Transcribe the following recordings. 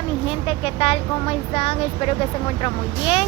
Hola mi gente, ¿qué tal? ¿Cómo están? Espero que se encuentren muy bien.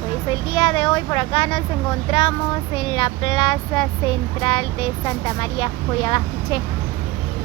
Pues el día de hoy por acá nos encontramos en la plaza central de Santa María, Coyhaique.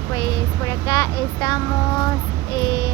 Pues por acá estamos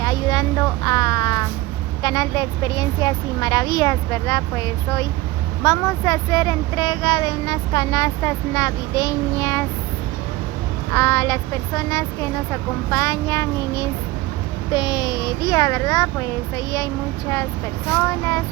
ayudando a Canal de Experiencias y Maravillas, ¿verdad? Pues hoy vamos a hacer entrega de unas canastas navideñas a las personas que nos acompañan en este día, ¿verdad? Pues ahí hay muchas personas,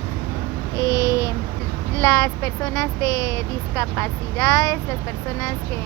las personas de discapacidades, las personas que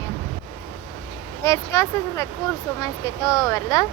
escasos recursos más que todo, ¿verdad?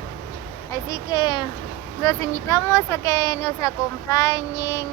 Así que los invitamos a que nos acompañen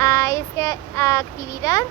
a esta actividad.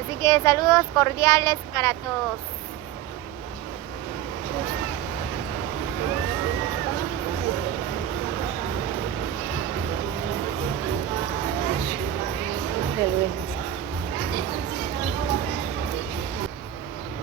Así que saludos cordiales para todos.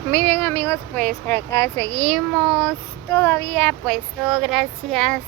Muy bien amigos, pues por acá seguimos todavía, pues todo gracias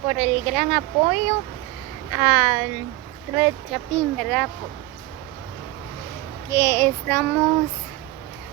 por el gran apoyo a Red Chapín, ¿verdad? Que estamos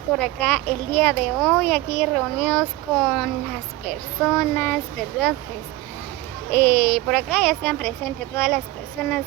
por acá el día de hoy aquí reunidos con las personas, ¿verdad? Pues por acá ya están presentes todas las personas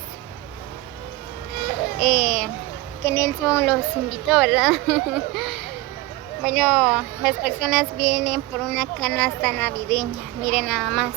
que Nelson los invitó, ¿verdad? Bueno, las personas vienen por una canasta navideña, miren nada más.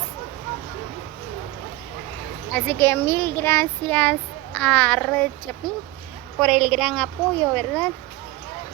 Así que mil gracias a Red Chapín por el gran apoyo, ¿verdad?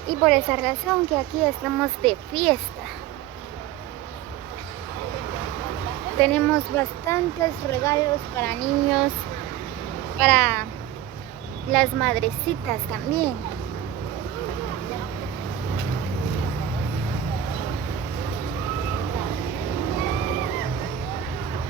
Y por esa razón que aquí estamos de fiesta. Tenemos bastantes regalos para niños, para las madrecitas también.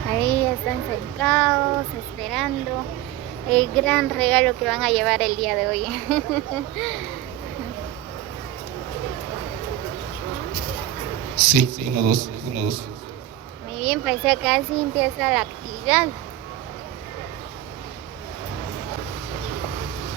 Ahí están sentados esperando el gran regalo que van a llevar el día de hoy. Sí, 1, 2, 1, 2. Muy bien, pues ya casi empieza la actividad.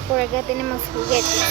Por acá tenemos juguetes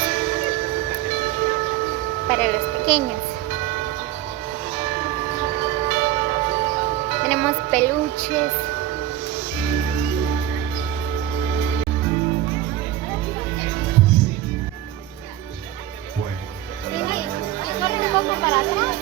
para los pequeños. Tenemos peluches. Corre un poco para atrás.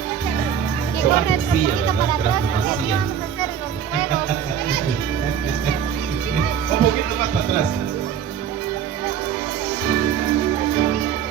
Que corre un poquito para atrás porque aquí vamos a hacer los juegos. Un poquito más para atrás.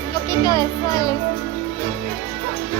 Un poquito de sol.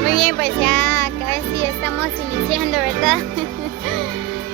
Muy bien, pues ya casi estamos iniciando, ¿verdad?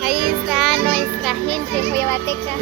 Ahí está nuestra gente coyabateca.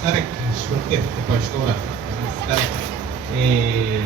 Starek Schwartz, pastora.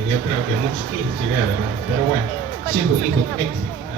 Yo creo que muchos kilos llegué, ¿verdad? Pero bueno, siempre hijo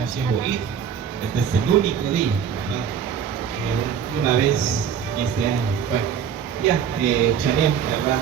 siempre ir. Este es el único día, ¿verdad? Una vez este año. Bueno, ya, Chanel, ¿verdad?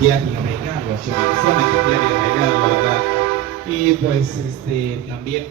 Diario regalo, solamente diario regalo, ¿verdad? Y pues también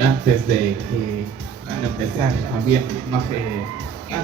antes de que empezar también más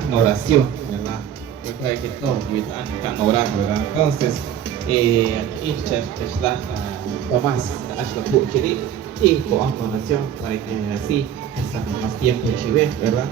una oración, ¿verdad? Yo creo que todos están orando, ¿verdad? Entonces, aquí está Tomás, y con oración para que así estamos más tiempo en Chile, ¿verdad?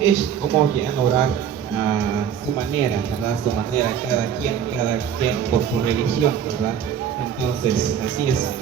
Es como que orar a su manera, ¿verdad? Su manera, cada quien por su religión, ¿verdad? Entonces, así es.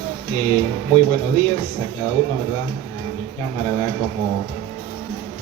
muy buenos días a cada uno, ¿verdad? A mi cámara, ¿verdad? Como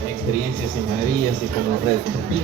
Experiencias y Maravillas y como Red Chapín,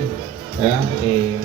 ¿verdad?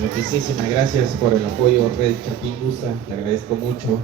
Muchísimas gracias por el apoyo, Red Chapín USA, le agradezco mucho.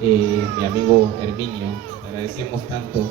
Mi amigo Herminio, te agradecemos tanto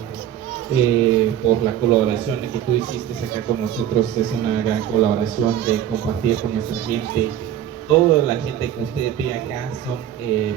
por la colaboración que tú hiciste acá con nosotros. Es una gran colaboración de compartir con nuestra gente. Toda la gente que ustedes ven acá son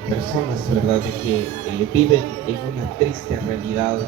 personas, ¿verdad?, de que viven en una triste realidad,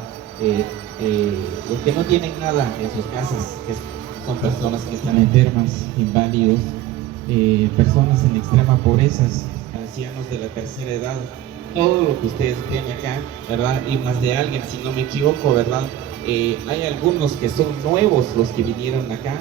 los que no tienen nada en sus casas, que son personas que están enfermas, inválidos, personas en extrema pobreza, ancianos de la tercera edad. Todo lo que ustedes ven acá, ¿verdad? Y más de alguien, si no me equivoco, ¿verdad? Hay algunos que son nuevos los que vinieron acá.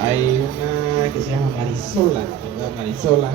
Hay una que se llama Marisola, ¿verdad? Marisola,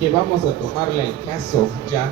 que vamos a tomarle el caso ya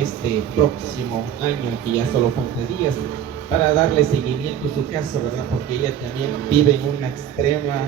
este próximo año, que ya solo falta días, para darle seguimiento a su caso, ¿verdad? Porque ella también vive en una extrema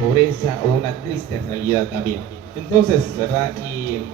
pobreza o una triste realidad también. Entonces, ¿verdad? Y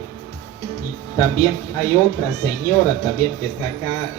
también hay otra señora también que está acá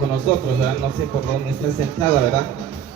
con nosotros, ¿verdad? No sé por dónde está sentada, ¿verdad?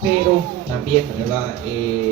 Pero también, ¿verdad?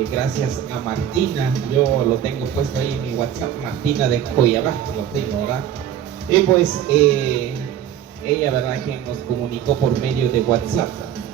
Gracias a Martina, yo lo tengo puesto ahí en mi WhatsApp, Martina de Coyabá, lo tengo, ¿verdad? Y pues ella, ¿verdad?, que nos comunicó por medio de WhatsApp,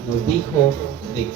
nos dijo de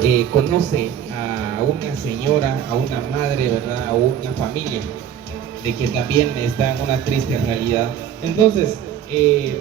que conoce a una señora, a una madre, ¿verdad?, a una familia, de que también está en una triste realidad. Entonces,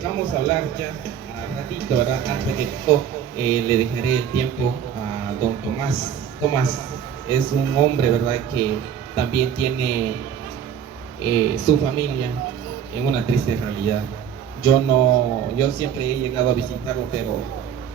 vamos a hablar ya a ratito, ¿verdad? Antes que todo, le dejaré el tiempo a don Tomás. Tomás es un hombre, ¿verdad?, que también tiene su familia en una triste realidad. Yo siempre he llegado a visitarlo, pero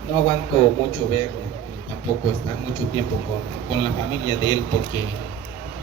no aguanto mucho verlo, tampoco estar mucho tiempo con la familia de él, porque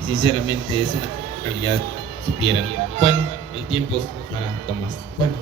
sinceramente es una realidad supieran. Bueno, el tiempo es para Tomás. Bueno,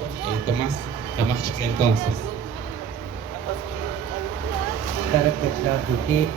Tomás entonces. Para escuchar ti,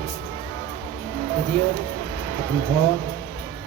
Dios,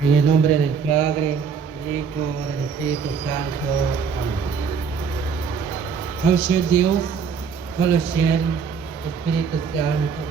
en el nombre del Padre, del Hijo, del Espíritu Santo. Amén. Al Dios, con los cielos, Espíritu Santo,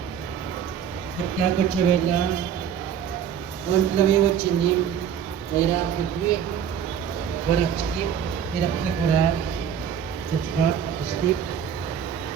porque hago chévere, con la vivo chinim, era putri, para chiquip, era preparar, cepat, stip,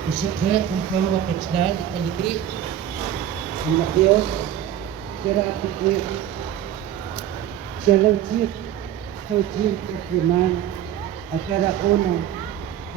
Isikhe, ang pangwakitslan, aligri, ang Diyos, kira putri, siya lang siya, Saudil Kriman, akara uno,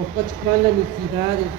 opachpan la necesidades,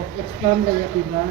opachpan la yapiban,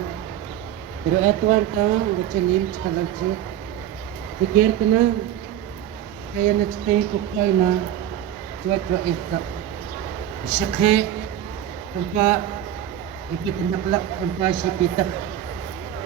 pero ito ang tawang, ang chanim, tsakalang siya, sigir ka na, kaya nagstay ko kayo na, tuwa-tuwa ito, Isikhe, kumpa, ipitinaklak, kumpa siya pitak,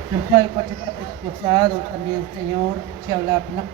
kumpa ipachitak esposado también, Señor, siya ulapnak,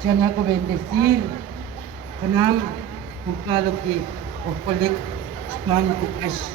siya na ko bendecir, kanam, kumpa lo que okolik, Spano ko ash,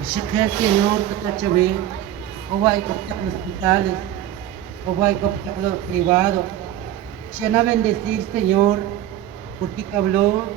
Isikhe, Señor, katachawi, owa ikapitak ng hospitales, owa ikapitak lo privado, siya na bendecir, Señor, porque habló,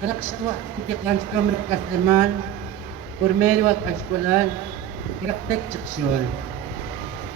karakstwa, kutikan sa kamar kasaman, por medio at escolar, karaktek seksyon.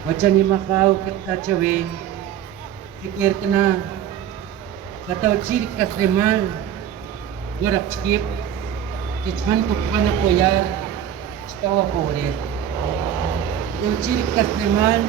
Wajan ni Macau katachawi, pikir ka na, kataw chiri kasaman, gorak skip, kichan ko pa na koyar, stawa pore. Kataw chiri kasaman,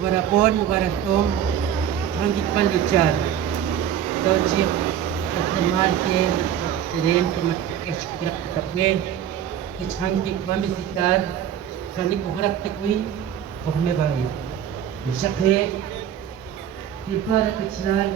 warapon, waratom, hangit pan luchar. Kataw chiri kasaman ke, seren kumakashkirak katapwe, kichan di kami visitar, kani kuharak tekwi, kohme bayi. Misakhe, Tipara kichan,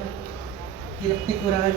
kirak tekuran,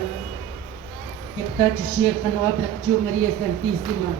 kita cishir kanu abrak chu María Santísima,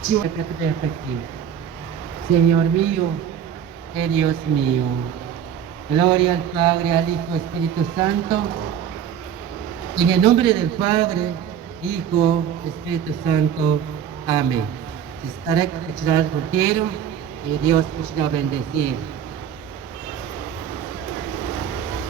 chu katapwe efectivo. Señor mío, Dios mío, gloria al Padre, al Hijo, Espíritu Santo, en el nombre del Padre, Hijo, Espíritu Santo. Amén. Estaré contigo y Dios os va a bendecir.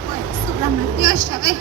Bueno, su la metió esta vez.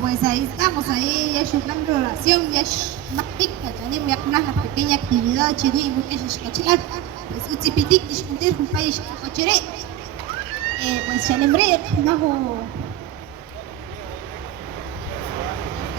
Pues ahí estamos, ahí ya es un plan de oración, ya es más pica, tenemos ya una pequeña actividad, chiri, porque es cochilar, pues utipitik, discutir con país cochire, pues chanembre, bajo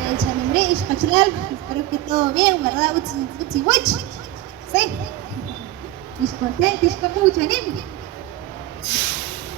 el chanembre, es cochilar, espero que todo bien, ¿verdad? Utsi wach, sí, discontentos, como chanem,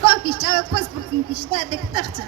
con que estaba pues porque está de tarta.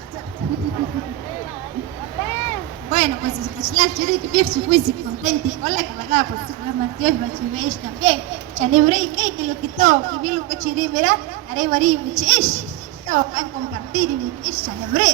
Bueno, pues la chile que pierde su juicio contento y con la que verdad, pues la mantiene va a ver también. Chanebre que lo que todo, que bien lo que chile verá, haré varí muchis. Todo para compartir y es chanebre.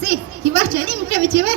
Sí, que va chanim que me chive.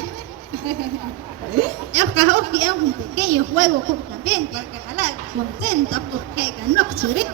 Es que es un pequeño juego también, porque ojalá contento porque ganó chile.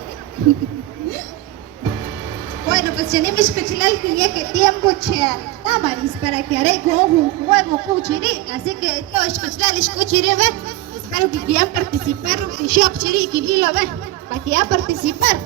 Bueno, pues tenemos que chilar que tiempo chear tamaris para que haré con un juego cuchiri, así que todos los cuchiri espero que quieran participar, que yo chiri que vi lo ve, para que a participar.